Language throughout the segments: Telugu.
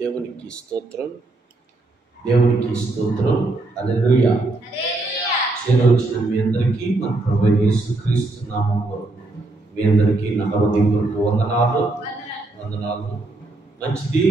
దేవునికి స్తోత్రం, దేవునికి స్తోత్రం. హల్లెలూయా. చేరొచ్చిన మీ అందరికీ మన ప్రభువైన యేసుక్రీస్తు నామములో మీ అందరికీ నా హృదయపూర్వక వందనాలు. మంచిది.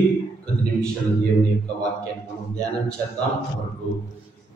కొద్ది నిమిషాలు దేవుని యొక్క వాక్యాన్ని మనం ధ్యానం చేద్దాం. వరకు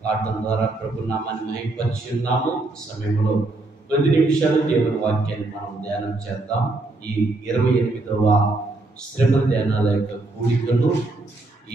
పాఠం ద్వారా ప్రభు నామాన్ని మహిమపరిచి ఉన్నాము. సమయంలో కొద్ది నిమిషాలు దేవుని వాక్యాన్ని మనం ధ్యానం చేద్దాం. ఈ 28వ శ్రమ ధ్యానాల యొక్క కూడికను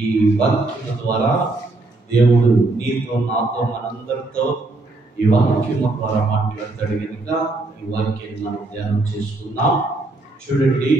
ఈ వాక్యం ద్వారా దేవుడు నీతో నాతో మనందరితో ఈ వాక్యం ద్వారా మాట్లాడతాడు కనుక ఈ వాక్యాన్ని మనం ధ్యానం చేసుకుందాం. చూడండి,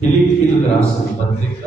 ఫిలిప్పీయులకు రాసిన పత్రిక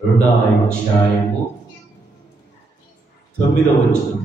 2వ అధ్యాయము 9వ వచనం.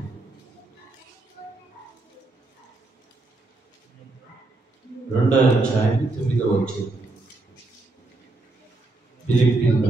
రెండవ అధ్యాయం 9వ వచనం. ఫిలిప్పీయులకు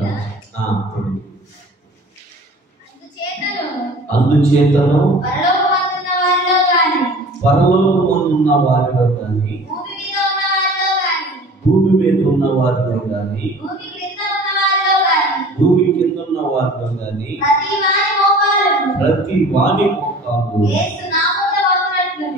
అందుచేతను పరలోకమందున్న వారిలో గాని భూమి మీద ఉన్న వారిలో గాని భూమి కింద ఉన్న వారిలో గాని ప్రతి వాని మోకాలు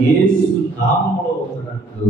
యేసు నామములో ఉన్నట్లు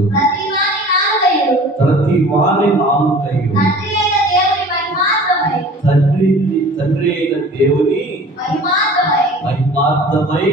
ప్రతి వాని నాలుకయు తండ్రి అయిన దేవుని మహిమార్థమై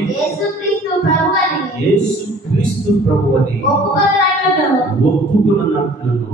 యేసుక్రీస్తు ప్రభువని ఒప్పుకున్నట్లును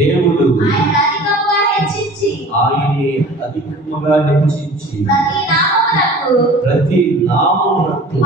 దేవుడు ఆయనే అధికముగా హెచ్చించి ప్రతి నామమునకు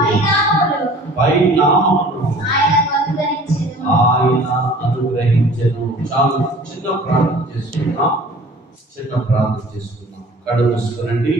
పై నామమును ఆయన అనుగ్రహించెను. చాలా చిన్న ప్రార్థన చేసుకుందాం. కళ్ళు మూసుకోనండి,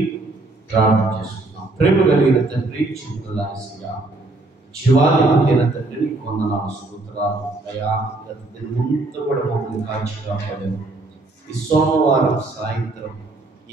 ప్రార్థన చేసుకుందాం. ప్రేమ కలిగిన తండ్రి, చిన్నలాసిగా జీవాధిపతైన తండ్రి, నీకు వందనాలు, స్తోత్రాలు అయ్యా. గత దినమంతా కూడా మమ్మల్ని కాచి కాపాడారు. ఈ సోమవారం సాయంత్రం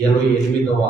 28వ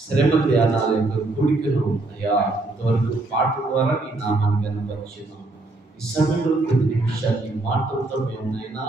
శ్రమ ధ్యానాల యొక్క కూడికను అయ్యా ఇంతవరకు పాట ద్వారా నీ నామాన్ని కనపరిచినాం. ఈ సమయంలో కొద్ది నిమిషాలు ఈ మాటలతో మేమునైనా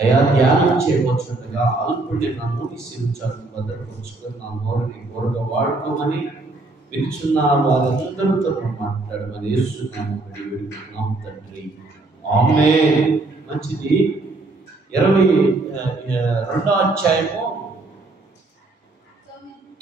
అయా ధ్యానం చేయవచ్చుండగా అల్పుడి నన్ను నీ శిలుచాలను భద్రపరుచుకొని నా నోరుని గోరుగా వాడుకోమని పిలుచున్న వారందరితో మాట్లాడమని యేసునామములో వేడుకుంటున్నాం తండ్రి, ఆమేన్. మంచిది. 22వ అధ్యాయము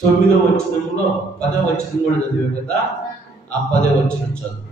9వ వచనంలో 10వ వచనం కూడా చదివాం కదా. ఆ 10వ వచనం చదువు.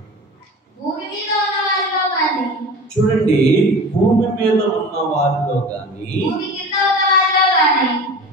చూడండి, భూమి మీద ఉన్న వారిలో గాని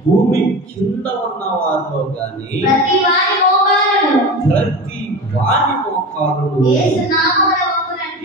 భూమి కింద ఉన్న వారిలో గాని ప్రతి వాని మోకాలును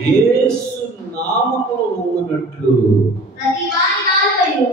యేసు నామములో వంగునట్లు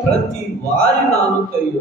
ప్రతి వారి నాలుకయు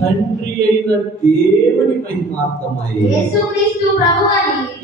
తండ్రి అయిన దేవుని మహిమార్థమై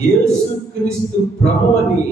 యేసుక్రీస్తు ప్రభువని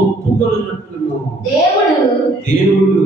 ఒప్పుకొనున్నట్లును దేవుడు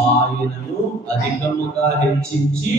ఆయనను అధికముగా హెచ్చించి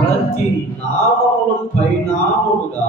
ప్రతి నామముల పైనామముగా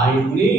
ఆయన్ని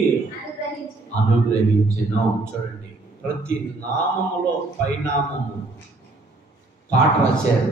అనుగ్రహించెను. చూడండి, ప్రతి నామములో పైనామము పాట రాశారు.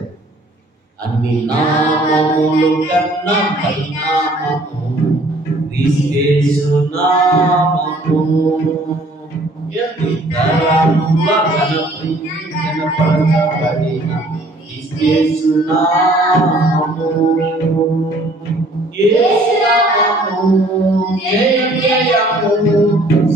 అన్ని నామములు కన్నా పైనామము క్రీస్తు నామము, కనపరచబడిన క్రీస్తు నామము, యేసు నామము జయ జయము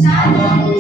సదాము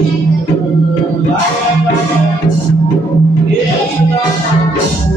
యేసు నామము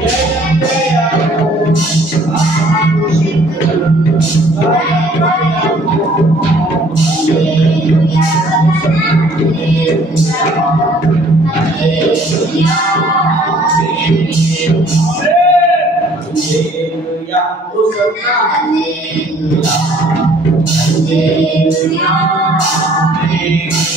జయ జయము సదాము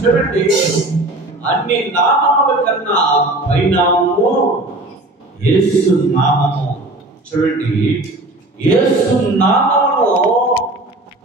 చూడండి, అన్ని నామముల కన్నా పైనామము యేసు నామము. చూడండి, యేసు నామములో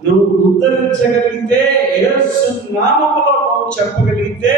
నువ్వు ఉద్ధరించగలిగితే, యేసు నామములో నువ్వు చెప్పగలిగితే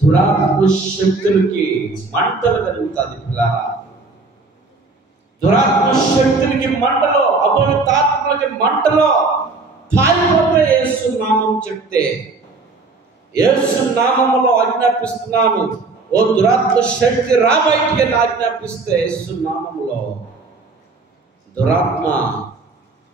దురాత్మ శక్తులకి మంటలు కలుగుతుంది పిల్లారా. దురాత్మ శక్తులకి మంటలో, అపవిత్రాత్మలకి మంటలో పారిపోతే యేసు నామం చెప్తే, యేసు నామములో ఆజ్ఞాపిస్తున్నాను, ఓ దురాత్మ శక్తి రా బయటికి అని ఆజ్ఞాపిస్తే యేసు నామములో దురాత్మ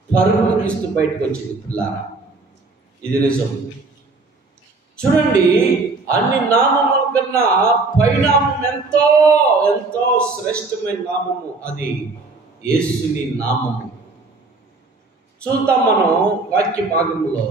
పరుగులు తీస్తూ బయటకు వచ్చింది పిల్లారా. ఇది నిజం. చూడండి, అన్ని నామముల కన్నా పైనామం ఎంతో ఎంతో శ్రేష్టమైన నామము, అది యేసుని నామము. చూద్దాం మనం వాక్య భాగంలో.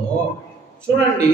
చూడండి,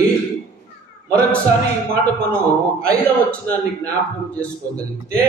మరొకసారి ఈ మాట మనం 5వ వచనాన్ని జ్ఞాపకం చేసుకోగలిగితే,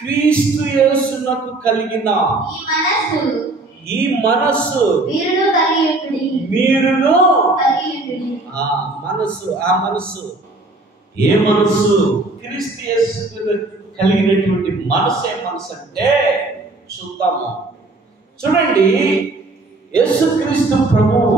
క్రీస్తు యేసునకు కలిగిన ఈ మనస్సు మీరును మనస్సు. ఆ మనస్సు ఏ మనస్సు? క్రీస్తు యేసుకు కలిగినటువంటి మనసు. ఏ మనసు అంటే చూద్దాము. చూడండి, యేసుక్రీస్తు ప్రభువు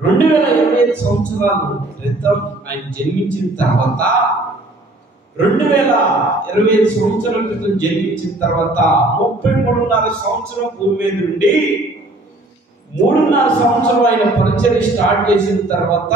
2025 సంవత్సరాల క్రితం ఆయన జన్మించిన తర్వాత, 2025 సంవత్సరాల క్రితం జన్మించిన తర్వాత 33.5 సంవత్సరం భూమి మీద నుండి 3.5 సంవత్సరం ఆయన పరిచర్య స్టార్ట్ చేసిన తర్వాత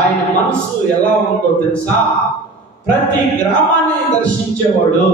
ఆయన మనసు ఎలా ఉందో తెలుసా? ప్రతి గ్రామాన్ని దర్శించేవాడు.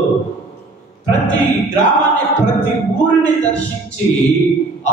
ప్రతి గ్రామాన్ని, ప్రతి ఊరిని దర్శించి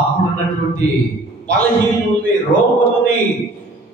అప్పుడున్నటువంటి బలహీనుల్ని, రోగులని,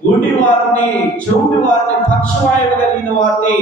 గుడి వారిని, చెవుడి వారిని, పక్షవాయువు కలిగిన వారిని,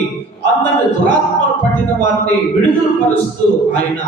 అందరిని, దురాత్మలు పట్టిన వారిని విడుదల పరుస్తూ ఆయన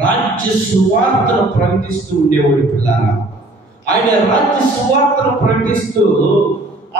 రాజ్య సువార్తను ప్రకటిస్తూ ఉండేవాడు పిల్లారా. ఆయన రాజ్య సువార్తను ప్రకటిస్తూ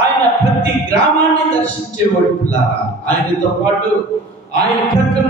ఆయన ప్రతి గ్రామాన్ని దర్శించేవాడు పిల్లారా. ఆయనతో పాటు ఆయన ప్రక్కన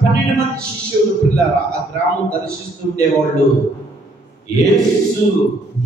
12 మంది శిష్యులు పిల్లారా ఆ గ్రామం దర్శిస్తూ ఉండేవాళ్ళు. యేసు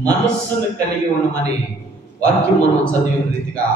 మనస్సును కలిగి ఉండమని వాక్యం మనం చదివిన రీతిగా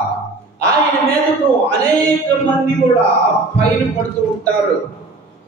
ఆయన మీదకు అనేక మంది కూడా పైన పడుతూ ఉంటారు.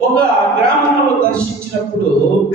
ఒక గ్రామంలో దర్శించినప్పుడు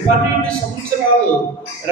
12 సంవత్సరాలు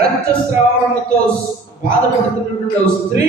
రక్తస్రావంతో బాధపడుతున్నటువంటి ఒక స్త్రీ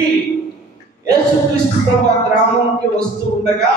యేసుక్రీస్తు ప్రభు ఆ గ్రామానికి వస్తూ ఉండగా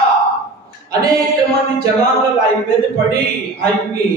అనేక మంది జనాలు ఆయన మీద పడి ఆయన్ని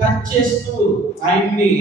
టచ్ చేస్తూ ఆయన్ని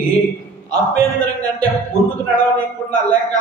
అభ్యంతరంగా, అంటే ముందుకు నడవలేకుండా లేక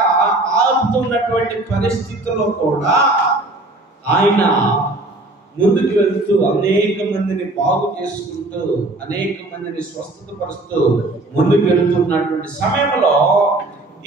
ఆపుతున్నటువంటి పరిస్థితుల్లో కూడా ఆయన ముందుకు వెళ్తూ అనేక మందిని బాగు చేసుకుంటూ, అనేక మందిని స్వస్థత పరుస్తూ ముందుకు వెళ్తున్నటువంటి సమయంలో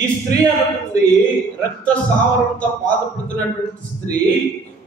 ఈ స్త్రీ అనుకుంది, రక్తస్రావంతో బాధపడుతున్నటువంటి స్త్రీ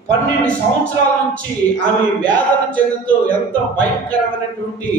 12 సంవత్సరాల నుంచి ఆమె వేదన చెందుతూ ఎంతో భయంకరమైనటువంటి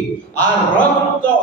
ఆ రోగంతో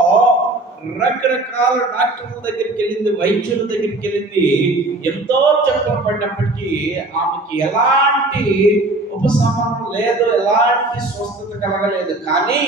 రకరకాల డాక్టర్ల దగ్గరికి వెళ్ళింది, వైద్యుల దగ్గరికి వెళ్ళింది. ఎంతో చెప్పబడినప్పటికీ ఆమెకి ఎలాంటి ఉపశమనం లేదు, ఎలాంటి స్వస్థత కలగలేదు. కానీ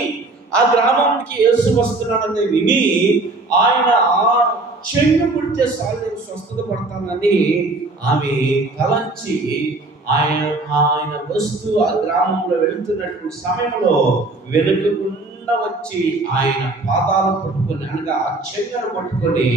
ఆ గ్రామానికి యేసు వస్తున్నాడని విని ఆయన చెయ్యి పుడితే చాలు స్వస్థత పడతానని ఆమె తలంచి ఆయన వస్తూ ఆ గ్రామంలో వెళుతున్నటువంటి సమయంలో వెనుకకుండా వచ్చి ఆయన పాదాలు పట్టుకొని, అనగా ఆ చెయ్యను పట్టుకొని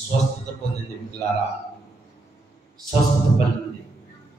స్వస్థత పొందింది పిల్లారా. స్వస్థత పొందింది.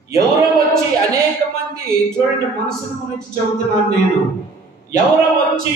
ఎవరో వచ్చి అనేక మంది, చూడండి మనసుల గురించి చెబుతున్నాను నేను, ఎవరో వచ్చి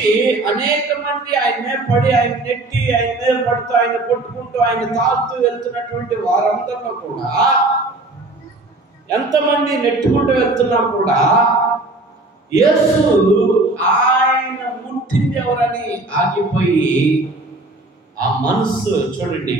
అనేక మంది ఆయన మీద పడి, ఆయన నెట్టి, ఆయన మీద పడుతూ, ఆయన కొట్టుకుంటూ, ఆయన తాగుతూ వెళ్తున్నటువంటి వారందరిలో కూడా, ఎంతమంది నెట్టుకుంటూ వెళ్తున్నా కూడా యేసు ఆయన ముట్టింది ఎవరని ఆగిపోయి ఆ మనస్సు చూడండి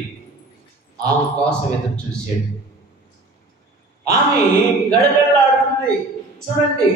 ఆమె కోసం ఎదురు చూశాడు. ఆమె గడగడలాడుతుంది. చూడండి,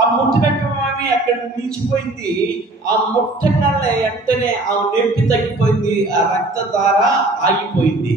ఆ ముట్టినట్టు ఆమె అక్కడ నిలిచిపోయింది. ఆ ముట్టగానే వెంటనే ఆమె నొప్పి తగ్గిపోయింది, ఆ రక్తధార ఆగిపోయింది.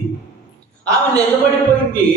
ఆమె నిలబడిపోయింది.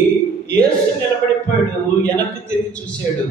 యేసు నిలబడిపోయాడు, వెనక్కి తిరిగి చూశాడు.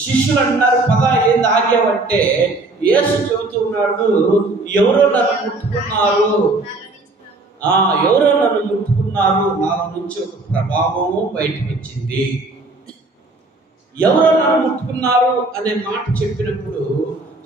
శిష్యులు అన్నారు, పద ఏంది ఆగావంటే యేసు చెబుతున్నాడు, ఎవరో నన్ను ముట్టుకున్నారు, ఎవరో నన్ను ముట్టుకున్నారు, నాలో నుంచి ఒక ప్రభావము బయటకు వచ్చింది. ఎవరో నన్ను ముట్టుకున్నారు అనే మాట చెప్పినప్పుడు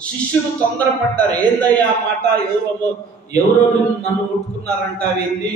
శిష్యులు తొందరపడ్డారు. ఏందయ్యా మాట, ఎవరో ఎవరో నన్ను ముట్టుకున్నారంటావేంది,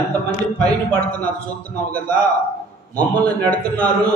ఎంతమంది పైన పడుతున్నారు చూస్తున్నావు కదా, మమ్మల్ని నెడుతున్నారు,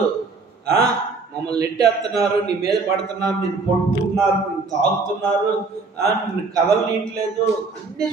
మమ్మల్ని నెట్టేస్తున్నారు, నీ మీద పడుతున్నారు, నిన్ను పట్టుకుంటున్నారు, నిన్ను తాగుతున్నారు, నిన్ను కదలనీయట్లేదు, అన్నీ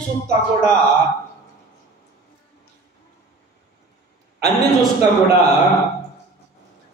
చూస్తా కూడా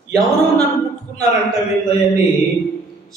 ఎవరు నన్ను ముట్టుకున్నారంటావేందని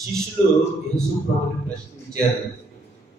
శిష్యులు యేసు ప్రభుని ప్రశ్నించారు.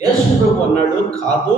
యేసు ప్రభు అన్నాడు, కాదు,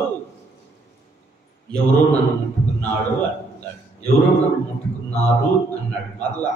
ఎవరో నన్ను ముట్టుకున్నాడు అన్నాడు. ఎవరో నన్ను ముట్టుకున్నారు అన్నాడు. మరలా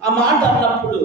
ఆ మాట అన్నప్పుడు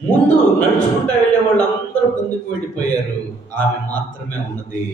ముందు నడుచుకుంటూ వెళ్ళే వాళ్ళందరూ ముందుకు వెళ్ళిపోయారు. ఆమె మాత్రమే ఉన్నది,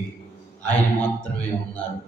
ఆయన మాత్రమే ఉన్నారు.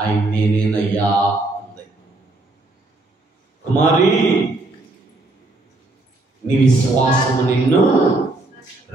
ఆయన నేనేనయ్యా అంది. కుమారి, నీ విశ్వాసము నిన్ను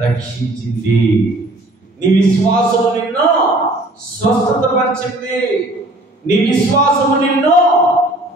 రక్షించింది, నీ విశ్వాసము నిన్ను స్వస్థతపరిచింది, నీ విశ్వాసము నిన్ను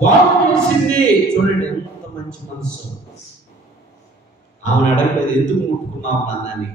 బాగు చేసింది. చూడండి ఎంత మంచి మనసు. ఆమెను అడగలేదు, ఎందుకు ముట్టుకున్నావు నన్నని,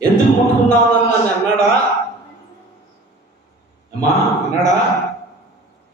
ఎందుకు ముట్టుకున్నావు నన్ను అన్నాడా? అమ్మా అన్నాడా?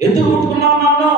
ఎందుకు ముట్టుకున్నావు నన్ను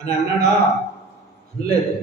అని అన్నాడా? అనలేదు.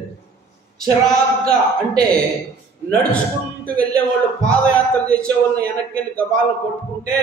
చిరాగ్గా, అంటే నడుచుకుంటూ వెళ్ళేవాళ్ళు, పాదయాత్ర చేసేవాళ్ళని వెనక్కి వెళ్ళి గబాలను కొట్టుకుంటే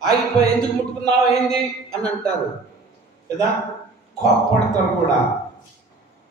ఆగిపోయి ఎందుకు ముట్టుకున్నావు ఏంది అని అంటారు కదా, కోప్పడతారు కూడా.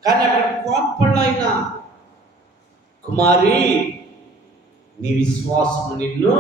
కానీ అక్కడ కోప్పడైనా, కుమారి, నీ విశ్వాసము నిన్ను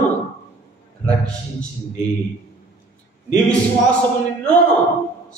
రక్షించింది, నీ విశ్వాసము నిన్ను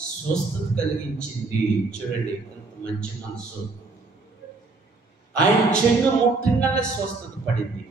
స్వస్థత కలిగించింది. చూడండి ఎంత మంచి మనసు. ఆయన చెంగు ముట్టంగానే స్వస్థత పడింది.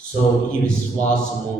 సో ఈ విశ్వాసము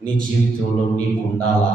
నీ జీవితంలో నీకు ఉండాలా?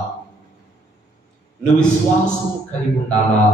నువ్వు విశ్వాసము కలిగి ఉండాలా?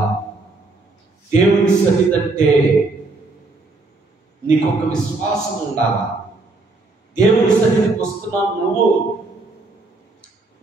దేవుని సన్నిధంటే నీకు ఒక విశ్వాసం ఉండాలా? దేవుని సన్నిధికి వస్తున్నావు నువ్వు,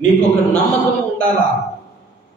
నీకు ఒక నమ్మకం ఉండాలా?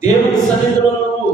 దేవుని సన్నిధిలో నువ్వు,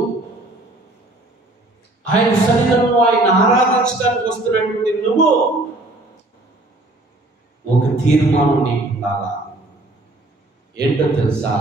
ఆయన సన్నిధిలో ఆయన ఆరాధించడానికి వస్తున్నటువంటి నువ్వు ఒక తీర్మానం నీకు ఉండాలా? ఏంటో తెలుసా?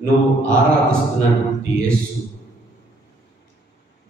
నువ్వు ఆరాధిస్తున్నటువంటి యేసు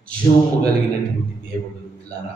జీవము కలిగినటువంటి దేవుడు. ఇలారా,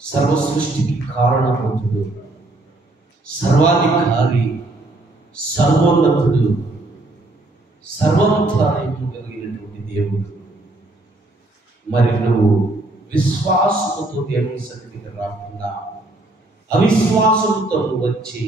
సర్వ సృష్టికి కారణభూతుడు, సర్వాధికారి, సర్వోన్నతుడు, సర్వాంతరాయము కలిగినటువంటి దేవుడు. మరి నువ్వు విశ్వాసముతో దేవుని సన్నిధికి రాకుండా అవిశ్వాసంతో నువ్వు వచ్చి,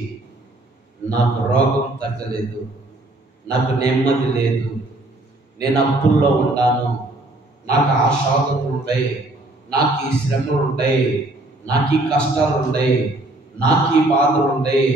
నాకు రోగం తగ్గలేదు, నాకు నెమ్మది లేదు, నేను అప్పుల్లో ఉన్నాను, నాకు ఆ శోధనలు ఉన్నాయి, నాకు ఈ శ్రమలు ఉన్నాయి, నాకు ఈ కష్టాలు ఉన్నాయి, నాకు ఈ బాధలు ఉన్నాయి,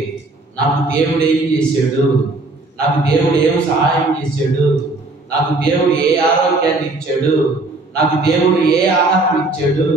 నాకు దేవుడు ఏం చేశాడు, నాకు దేవుడు ఏం సహాయం చేశాడు, నాకు దేవుడు ఏ ఆరోగ్యాన్ని ఇచ్చాడు, నాకు దేవుడు ఏ ఆహారం ఇచ్చాడు,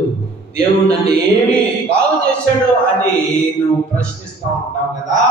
దేవుడు నన్ను ఏమి బాగు చేశాడు అని నువ్వు ప్రశ్నిస్తూ ఉంటావు కదా.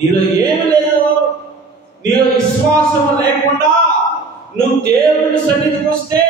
నీలో ఏమి లేదు, నీలో విశ్వాసం లేకుండా నువ్వు దేవుని సన్నిధికి వస్తే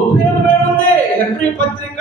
ఉపయోగమే ఉంది. హెబ్రీ పత్రిక,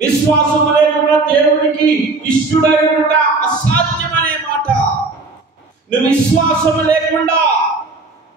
విశ్వాసం లేకుండా దేవునికి ఇష్టడైన అసాధ్యమనే మాట. నువ్వు విశ్వాసం లేకుండా,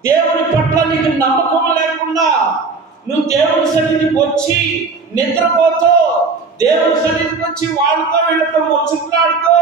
దేవుని పట్ల నీకు నమ్మకం లేకుండా నువ్వు దేవుని సన్నిధికి వచ్చి నిద్రపోతూ, దేవుని సన్నిధికి వచ్చి వాళ్ళతో వీళ్ళతో ముచ్చుట్లాడుతూ,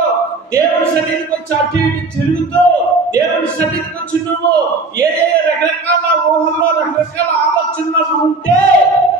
దేవుని సన్నిధికి వచ్చి అటు ఇటు తిరుగుతూ, దేవుని సన్నిధికి వచ్చి నువ్వు ఏ రకరకాల ఊహల్లో రకరకాల ఆలోచనలు ఉంటే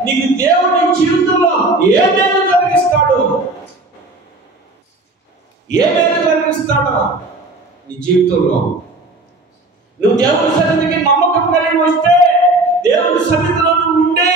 నీకు దేవుని జీవితంలో ఏమేమి జరిగిస్తాడు, ఏమేమి జరిగిస్తాడు నీ జీవితంలో. నువ్వు దేవుని సన్నిధికి నమ్మకం కలిగి వస్తే, దేవుని సన్నిధిలో నువ్వు ఉండే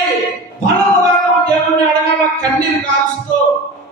బలముగా దేవుని అడగాల, కన్నీరు కారుస్తూ.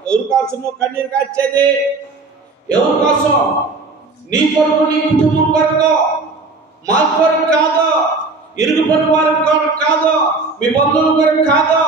ఎవరి కోసమో కన్నీరు కాచేది? ఎవరి కోసం? నీ కొరకు, నీ కుటుంబం కొరకు, మా కొరకు కాదు, ఇరుగు పొరుగు వారి కొరకు కాదు, మీ బంధువుల కొరకు కాదు,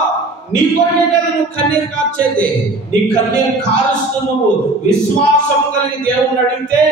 నీ కొరకే కదా నువ్వు కన్నీరు కార్చేది. నీ కన్నీరు కారుస్తూ నువ్వు విశ్వాసం కలిగి దేవుని అడిగితే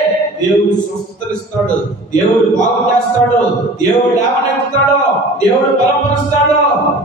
దేవుడు స్వస్థతనిస్తాడు, దేవుడు బాగు చేస్తాడు, దేవుడు లేవనెత్తుతాడు, దేవుడు బలపరుస్తాడు,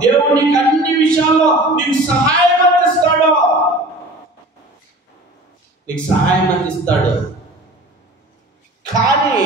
దేవుడు నీకు అన్ని విషయాల్లో నీకు సహాయం అందిస్తాడు. నీకు సహాయం అందిస్తాడు. కానీ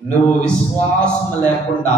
నువ్వు విశ్వాసం లేకుండా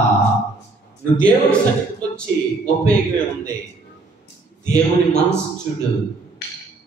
నువ్వు దేవుడి సన్నిధికి వచ్చి ఉపయోగమే ఉంది. దేవుని మనసు చూడు.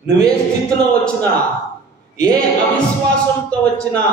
నువ్వే స్థితిలో వచ్చినా, ఏ అవిశ్వాసంతో వచ్చినా,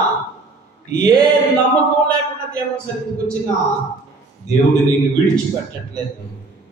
ఏ నమ్మకం లేకుండా దేవుని సన్నిధికి వచ్చినా దేవుడు నిన్ను విడిచిపెట్టట్లేదు.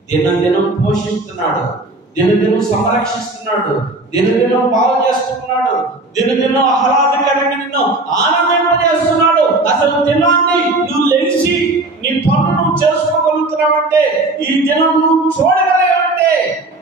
దినం పోషిస్తున్నాడు, దినం సంరక్షిస్తున్నాడు, దినం బాగు చేస్తున్నాడు, దినం ఆహ్లాదకరంగా నిన్ను ఆనందింపజేస్తున్నాడు. అసలు దినాన్ని నువ్వు లేచి నీ పనులు నువ్వు చేసుకోగలుగుతున్నావంటే, ఈ దినం నువ్వు చూడగలిగావంటే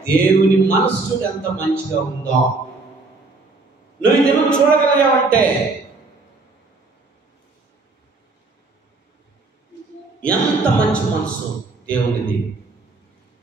దేవుని మనసు చూడు ఎంత మంచిగా ఉందో. నువ్వు ఈ దినం చూడగలిగావంటే ఎంత మంచి మనసు దేవునిది.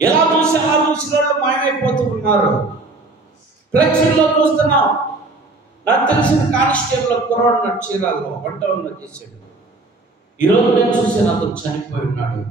ఎలా చూసి ఆ చూసిన వాళ్ళు మాయమైపోతూ ఉన్నారు. ఫ్లెక్సీల్లో చూస్తున్నాం. నాకు తెలిసిన కానిస్టేబుల్ కుర్రాడు నాకు చీరాల్లో వంట చేశాడు. ఈరోజు నేను చూసాను, అతను చనిపోయి ఉన్నాడు.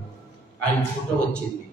ఆయన ఫోటో వచ్చింది.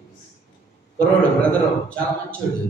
కుర్రాడు బ్రదరు చాలా మంచోడు,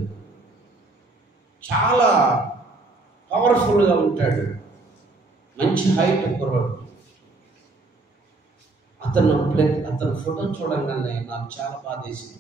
చాలా పవర్ఫుల్గా ఉంటాడు, మంచి హైట్ కుర్రాడు. అతను ఫోటో చూడంగానే నాకు చాలా బాధ వేసింది.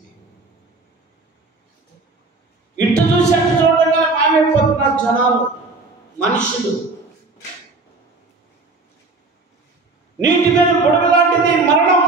ఇటు చూసి అటు చూడగానే మాయమైపోతున్నారు జనాలు, మనుషులు. నీటి మీద బుడగ లాంటిది మరణం,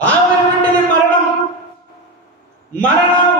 ఆవిరి లాంటిది మరణం. మరణం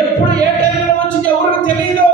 ఎప్పుడు ఏ టైంలో వచ్చింది ఎవరికి తెలియదు.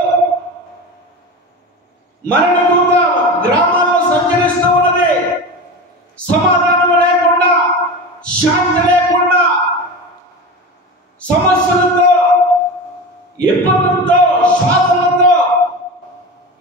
మరణ దూత గ్రామాల్లో సంచరిస్తూ ఉన్నది. సమాధానం లేకుండా, శాంతి లేకుండా, సమస్యలతో, ఇబ్బందులతో, శోధనలతో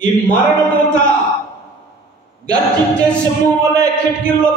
ఈ మరణ దూత గర్జించే సింహం వలె కిటికీల్లో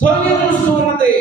తొంగి చూస్తూ ఉన్నది.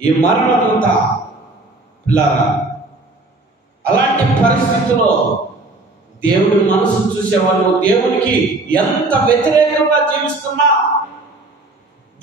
ఈ మరణ దూత పిల్లరా, అలాంటి పరిస్థితిలో దేవుడి మనసు చూసేవాళ్ళు దేవునికి ఎంత వ్యతిరేకంగా జీవిస్తున్నా,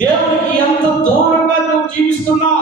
దేవునికి ఎంత దూరంగా నువ్వు జీవిస్తున్నా,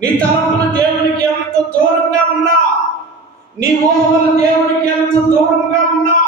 నీ తలంపులు దేవునికి ఎంత దూరంగా ఉన్నా, నీ ఊహలు దేవునికి ఎంత దూరంగా ఉన్నా,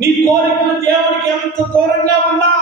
నీ కోరికలు దేవునికి ఎంత దూరంగా ఉన్నా,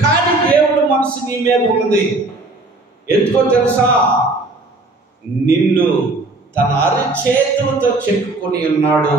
కానీ దేవుడి మనసు నీ మీద ఉన్నది. ఎందుకో తెలుసా? నిన్ను తన అరచేతులతో చెక్కుకొని ఉన్నాడు.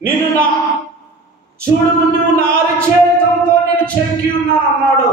నిన్ను నా చూడు, నువ్వు నా అరచేతులతో నేను చెక్కి ఉన్నాను అన్నాడు.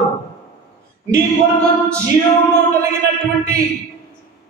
నీ కొరకు జీవము కలిగినటువంటి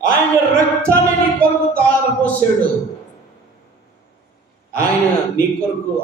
ఆయన రక్తాన్ని నీ కొరకు దారపోసాడు.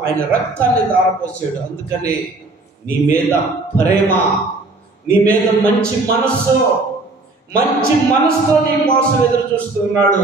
ఆయన రక్తాన్ని దారపోసాడు. అందుకనే నీ మీద ప్రేమ, నీ మీద మంచి మనస్సుతో నీ కోసం ఎదురు చూస్తున్నాడు.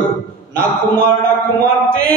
నా కుమారుడా, కుమార్తె,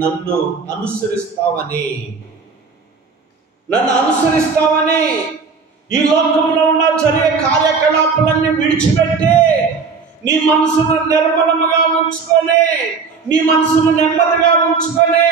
నన్ను అనుసరిస్తావని, ఈ లోకంలో ఉన్న జరిగే కార్యకలాపాలన్నీ విడిచిపెట్టి నీ మనసును నిర్మలముగా ఉంచుకొని, నీ మనసును నెమ్మదిగా ఉంచుకొని,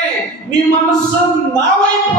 నీ మనసు నా వైపు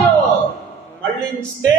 మళ్ళిస్తే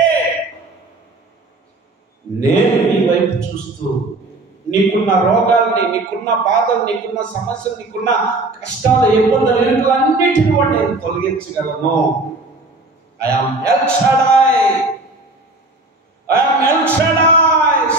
నేను నీ వైపు చూస్తూ నీకున్న రోగాల్ని, నీకున్న బాధలు, నీకున్న సమస్యలు, నీకున్న కష్టాలు, ఇబ్బందులు, ఇరుకులన్నిటిని కూడా నేను తొలగించగలను. ఐయామ్ ఎల్ షడాయ్,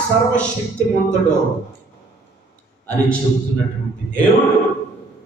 సర్వశక్తిమంతుడు అని చెబుతున్నటువంటి దేవుడు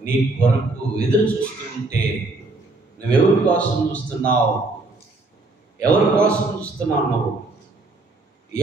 నీ కొరకు ఎదురు చూస్తూ ఉంటే నువ్వెవరి కోసం చూస్తున్నావు? ఎవరి కోసం చూస్తున్నావు? నువ్వు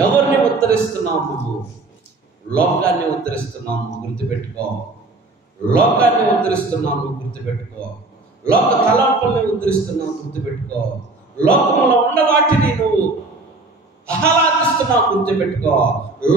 ఎవరిని ఉద్ధరిస్తున్నావు? నువ్వు లోకాన్ని ఉద్ధరిస్తున్నావు. నువ్వు గుర్తుపెట్టుకో. లోకాన్ని ఉద్ధరిస్తున్నావు. నువ్వు గుర్తుపెట్టుకో. లోక తలంపుల్ని ఉద్ధరిస్తున్నావు. గుర్తుపెట్టుకో. లోకంలో ఉన్న వాటిని నువ్వు ఆహ్లాదిస్తున్నావు. గుర్తుపెట్టుకో.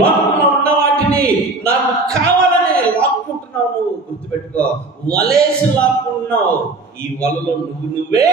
లోకంలో ఉన్న వాటిని నాకు కావాలని లాక్కుంటున్నావు. నువ్వు గుర్తుపెట్టుకో. వలేసి లాక్కుంటున్నావు. ఈ వలలో నువ్వే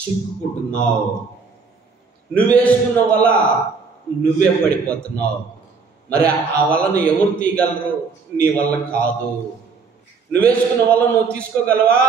చిక్కుకుంటున్నావు. నువ్వేసుకున్న వల నువ్వే పడిపోతున్నావు. మరి ఆ వలను ఎవరు తీయగలరు? నీ వల్ల కాదు. నువ్వేసుకున్న వల్ల నువ్వు తీసుకోగలవా?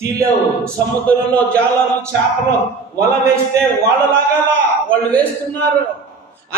తీలేవు. సముద్రంలో జాలర్లు, చేపలు వల వేస్తే వాళ్ళు లాగాల, వాళ్ళు వేస్తున్నారు.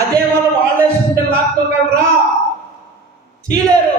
అదే వల వాళ్ళు వేసుకుంటే లాక్కోగలరా? తీలేరు.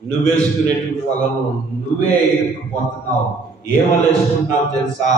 నువ్వేసుకునేటువంటి వలలో నువ్వే ఇరుక్కుపోతున్నావు. ఏ వల వేసుకుంటున్నావు తెలుసా?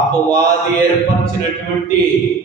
అపవాది ఏర్పరిచినటువంటి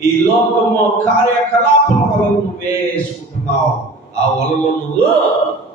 ఈ లోకము కార్యకలాపాల వలలో నువ్వే వేసుకుంటున్నావు. ఆ వలలో నువ్వు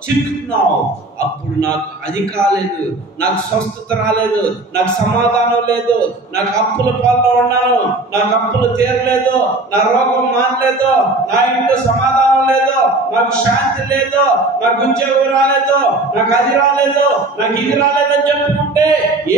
చిక్కుతున్నావు. అప్పుడు నాకు అది కాలేదు, నాకు స్వస్థత రాలేదు, నాకు సమాధానం లేదు, నాకు అప్పుల పాల్లో ఉన్నాను, నాకు అప్పులు తీరలేదు, నా రోగం మానలేదు, నా ఇంట్లో సమాధానం లేదు, నాకు శాంతి లేదు, నాకు ఉద్యోగం రాలేదు, నాకు అది రాలేదు, నాకు ఇది రాలేదని చెప్పుకుంటే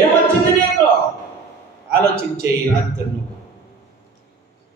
ఏమొచ్చింది నీకు? ఆలోచించే ఈ రాత్రి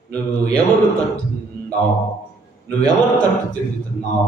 నువ్వు ఎవరు తట్టుతున్నావు, నువ్వెవరు తట్టు తిరుగుతున్నావు?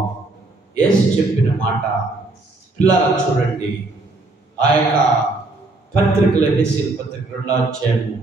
యేసు చెప్పిన మాట పిల్లలు చూడండి. ఆ యొక్క పత్రికల ఎఫెసీయుల పత్రిక 2వ అధ్యాయము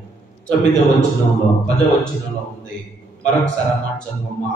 9వ వచనంలో 10వ వచనంలో ఉంది. మరొకసారి ఆ మాట చదువమ్మా.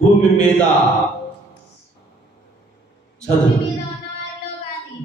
భూమి మీద చదువు.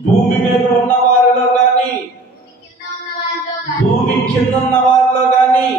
భూమి మీద ఉన్న వారిలో కానీ, భూమి కింద ఉన్న వారిలో కానీ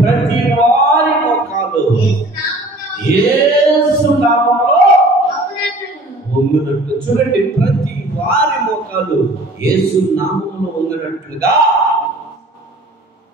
ప్రతి వారి మోకాలు యేసు నామములో వంగినట్లు. చూడండి, ప్రతి వారి మోకాలు యేసు నామములో వంగినట్లుగా,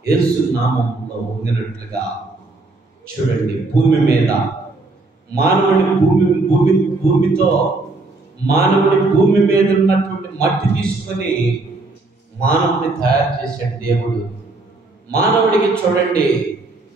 యేసు నామములో వంగినట్లుగా. చూడండి, భూమి మీద మానవుని భూమితో మానవుని భూమి మీద ఉన్నటువంటి మట్టి తీసుకొని మానవుని తయారు చేశాడు దేవుడు. మానవుడికి చూడండి,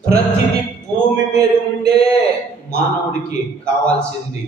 ప్రతిదీ భూమి మీద ఉండే మానవుడికి కావాల్సింది.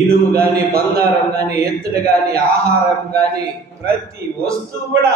ఇనుము కానీ, బంగారం కానీ, ఎత్తుడు కానీ, ఆహారం కానీ, ప్రతి వస్తువు కూడా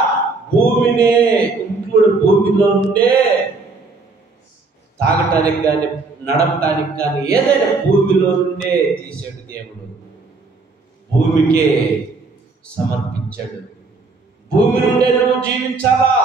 భూమినే ఇంక్లూడ్, భూమిలో ఉండే తాగటానికి కానీ, నడపటానికి కానీ ఏదైనా భూమిలో నుండే తీసాడు దేవుడు. భూమికే సమర్పించాడు. భూమి నుండే నువ్వు జీవించాలా,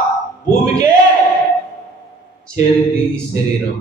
భూమికే చేరింది ఈ శరీరం.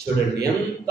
చూడండి, ఎంత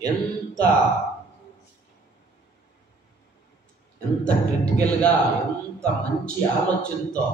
ఎంత ఎంత క్రిటికల్గా, ఎంత మంచి ఆలోచనతో.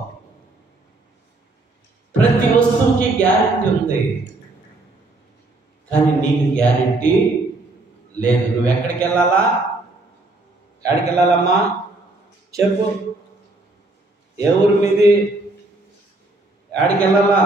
ప్రతి వస్తువుకి గ్యారెంటీ ఉంది, కానీ నీకు గ్యారెంటీ లేదు. నువ్వు ఎక్కడికి వెళ్ళాలా? ఎక్కడికి వెళ్ళాలమ్మా చెప్పు? ఏ ఊరి మీది? ఎక్కడికి వెళ్ళాలా?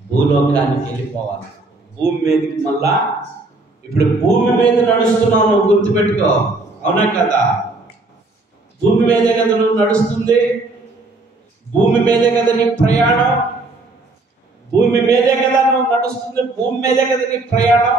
భూలోకానికి వెళ్ళిపోవాలి. భూమి మీదకి మళ్ళా ఇప్పుడు భూమి మీద నడుస్తున్నావు, నువ్వు గుర్తుపెట్టుకో. అవునా కదా? భూమి మీదే కదా నువ్వు నడుస్తుంది, భూమి మీదే కదా నీ ప్రయాణం, భూమి మీదే కదా నువ్వు నడుస్తుంది, భూమి మీదే కదా నీ ప్రయాణం.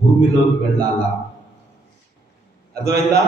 భూమిలోకి వెళ్ళాలా? అర్థమైందా?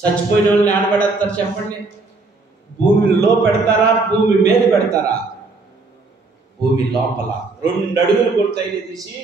చచ్చిపోయిన వాళ్ళని ఆడబెడతారు చెప్పండి? భూమిలో పెడతారా, భూమి మీద పెడతారా? భూమి లోపల 2 అడుగులు కొట్టాయి తీసి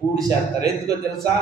పూడిసేస్తారు. ఎందుకో తెలుసా?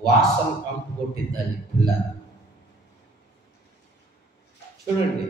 వాసన కంపు కొట్టిద్దని పిల్ల. చూడండి,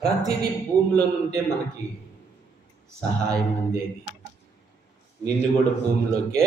ప్రతిదీ భూమిలో నుండే మనకి సహాయం అందేది. నిన్ను కూడా భూమిలోకే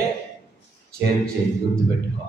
చేర్చేది, గుర్తుపెట్టుకో.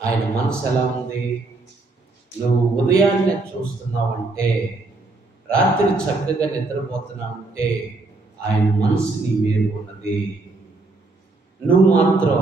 ఆయన మనసు ఎలా ఉంది? నువ్వు ఉదయాన్నే చూస్తున్నావంటే, రాత్రి చక్కగా నిద్రపోతున్నావంటే ఆయన మనసు నీ మీద ఉన్నది. నువ్వు మాత్రం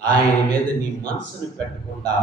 ఆయన మీద నీ మనసుని పెట్టకుండా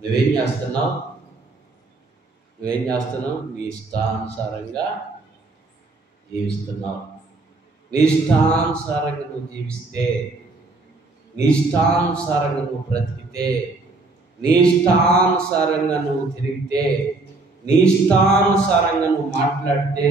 నువ్వేం చేస్తున్నావు? నీ ఇష్టానుసారంగా జీవిస్తున్నావు. నీ ఇష్టానుసారంగా నువ్వు జీవిస్తే, నీ ఇష్టానుసారంగా నువ్వు బ్రతికితే, నీ ఇష్టానుసారంగా నువ్వు తిరిగితే, నీ ఇష్టానుసారంగా నువ్వు మాట్లాడితే,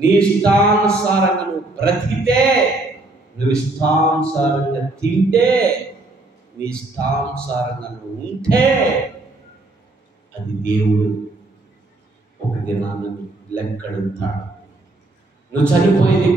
నీ ఇష్టానుసారంగా నువ్వు బ్రతికితే, నువ్వు ఇష్టానుసారంగా తింటే, నీ ఇష్టానుసారంగా నువ్వు ఉంటే, అది దేవుడు ఒక దినాన్ని లెక్కడుతాడు. నువ్వు చనిపోయేది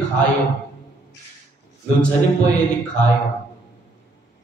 ఖాయం.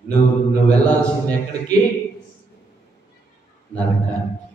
నువ్వు వెళ్ళాల్సింది ఎక్కడికి? నరకానికి.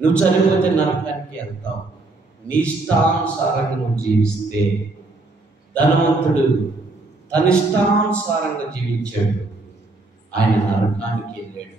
నువ్వు చనిపోతే నరకానికి వెళ్తావు. నీ ఇష్టానుసారంగా నువ్వు జీవిస్తే, ధనవంతుడు తన ఇష్టానుసారంగా జీవించాడు, ఆయన నరకానికి వెళ్ళాడు,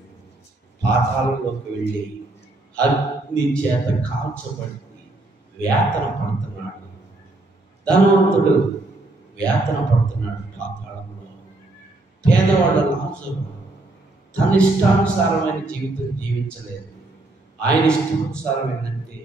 పాతాళంలోకి వెళ్ళి అగ్ని చేత కాల్చబడి వేతన పడుతున్నాడు. ధనవంతుడు వేతన పడుతున్నాడు పాతాళంలో. పేదవాడు లాజరు తన ఇష్టానుసారమైన జీవితం జీవించలేదు. ఆయన ఇష్టానుసారం ఏంటంటే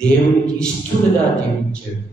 దేవునికి ఇష్టడుగా జీవించాడు.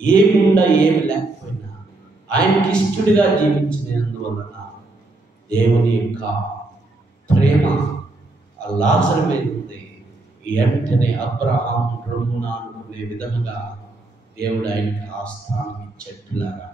ఏముండా ఏమి లేకపోయినా ఆయనకి ఇష్టడుగా జీవించినందువలన దేవుని యొక్క ప్రేమ ఆ లాజరు మీద ఉంది. వెంటనే అబ్రహాం రొమ్మున అనుకునే విధముగా దేవుడు ఆయనకి ఆ స్థానం ఇచ్చేట్టులాగా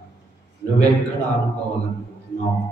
నువ్వెక్కడ అనుకోవాలనుకుంటున్నావు,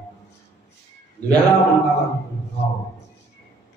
నువ్వెలా ఉండాలనుకుంటున్నావు,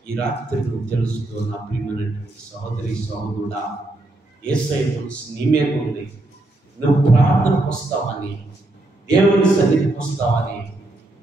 ఈ రాత్రి నువ్వు తెలుసుకో. నా ప్రియమైనటువంటి సహోదరి సహోదరుడా, యేసయ్య మనసు నీ మీద ఉంది. నువ్వు ప్రార్థనకు వస్తావని, దేవుని సన్నిధికి వస్తావని,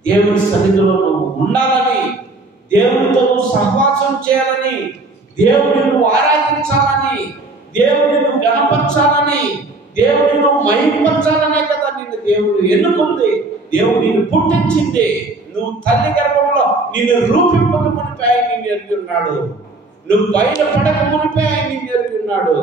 దేవుని సన్నిధిలో నువ్వు ఉండాలని, దేవునితో నువ్వు సహవాసం చేయాలని, దేవుని నువ్వు ఆరాధించాలని, దేవుని నువ్వు గణపరచాలని, దేవుని నువ్వు మహిమపరచాలనే కదా నిన్ను దేవుడు ఎన్నుకుంది. దేవుడు నిన్ను పుట్టించింది. నువ్వు తల్లి గర్భంలో నిన్ను రూపింపక మునిపే ఆయన నిన్ను ఎరిగి ఉన్నాడు. నువ్వు బయటపడక మునిపే ఆయన నిన్ను ఎరిగి ఉన్నాడు.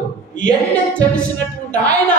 ఇవన్నీ తెలిసినటువంటి ఆయన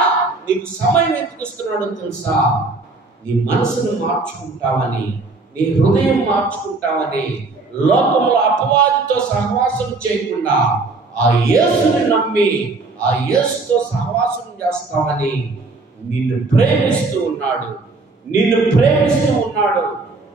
నీకు సమయం ఎందుకు ఇస్తున్నాడో తెలుసా? నీ మనసును మార్చుకుంటావని, నీ హృదయం మార్చుకుంటావని, లోకంలో అపవాదితో సహవాసం చేయకుండా ఆ యేసుని నమ్మి ఆ యేసుతో సహవాసం చేస్తావని నిన్ను ప్రేమిస్తూ ఉన్నాడు. నిన్ను ప్రేమిస్తూ ఉన్నాడు.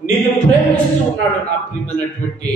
నిన్ను ప్రేమిస్తూ ఉన్నాడు. నా ప్రియమైనటువంటి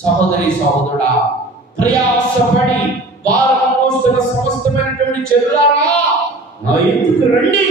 సహోదరి సహోదరుడా, ప్రయాసపడి భారం మోస్తున్న సమస్తమైనటువంటి చెరులారా, నా ఎందుకు రండి,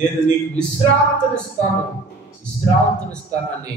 నేను నీకు విశ్రాంతినిస్తానని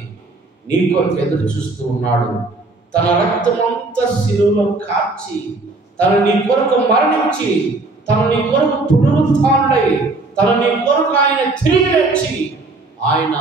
నీ కొరకు ఎదురు చూస్తూ ఉన్నాడు. తన రక్తమంతా శిలువలో కార్చి, తను నీ కొరకు మరణించి, తను నీ కొరకు పునరుత్థానుడై, తను నీ కొరకు ఆయన తిరిగి వచ్చి, ఆయన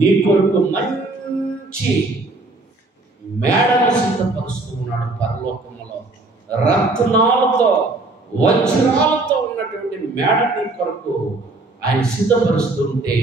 నీ కొరకు మంచి మేడను సిద్ధపరుస్తూ ఉన్నాడు. పరలోకములో రత్నాలతో వజ్రాలతో ఉన్నటువంటి మేడ నీ కొరకు ఆయన సిద్ధపరుస్తుంటే,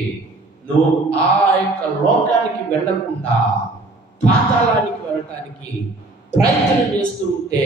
నువ్వు ఆ యొక్క లోకానికి వెళ్ళకుండా పాతాళానికి వెళ్ళటానికి ప్రయత్నం చేస్తూ ఉంటే,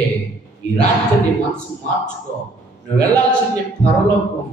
ఈ రాత్రి నీ మనసు మార్చుకో. నువ్వు వెళ్ళాల్సింది పరలోకం,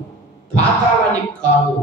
పాతాళానికి కాదు.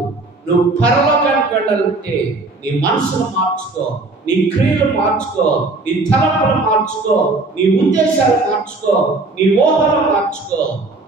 నువ్వు పరలోకానికి వెళ్ళాలంటే నీ మనసును మార్చుకో, నీ క్రియలు మార్చుకో, నీ తలపులు మార్చుకో, నీ ఉద్దేశాలు మార్చుకో, నీ ఊహలు మార్చుకో.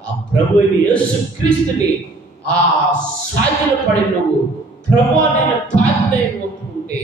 ఆ ప్రభు యేసుక్రీస్తుని ఆ సాగిలు పడి నువ్వు ప్రభు నేను పాపిని ఒప్పుకుంటే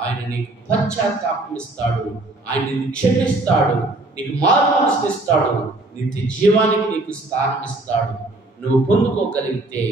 ఆయన నీకు పశ్చాత్తాపం ఇస్తాడు. ఆయన నిన్ను క్షమిస్తాడు, నీకు మారుమనసు ఇస్తాడు, నిత్య జీవానికి నీకు స్థానం ఇస్తాడు. నువ్వు పొందుకోగలిగితే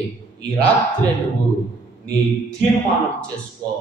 ఈ రాత్రి నువ్వు నీ తీర్మానం చేసుకో.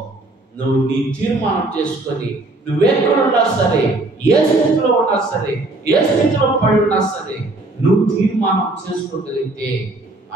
నువ్వు నీ తీర్మానం చేసుకొని నువ్వెక్కడున్నా సరే, ఏ స్థితిలో ఉన్నా సరే, ఏ స్థితిలో పడి ఉన్నా సరే, నువ్వు తీర్మానం చేసుకోగలిగితే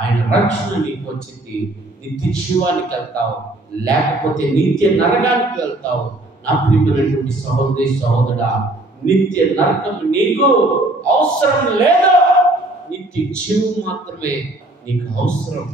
ఆయన రక్షణ నీకు వచ్చింది. నిత్య జీవానికి వెళ్తావు, లేకపోతే నిత్య నరకానికి వెళ్తావు. నా ప్రియమైనటువంటి సహోదరి సహోదరుడా, నిత్య నరకం నీకు అవసరం లేదు. నిత్య జీవం మాత్రమే నీకు అవసరం.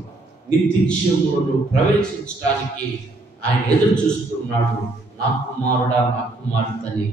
నిత్య జీవంలో నువ్వు ప్రవేశించడానికి ఆయన ఎదురు చూస్తున్నాడు. నా కుమారుడా, నా కుమార్తెని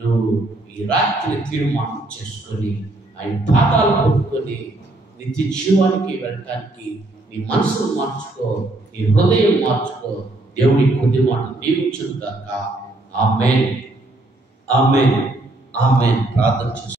నువ్వు ఈ రాత్రి తీర్మానం చేసుకొని ఆయన పాదాలు పట్టుకొని నిత్య జీవానికి వెళ్ళటానికి నీ మనసును మార్చుకో, నీ హృదయం మార్చుకో. దేవుడి కొద్ది మాట దీవించును గాక. ఆమేన్, ఆమేన్, ఆమేన్. ప్రార్థన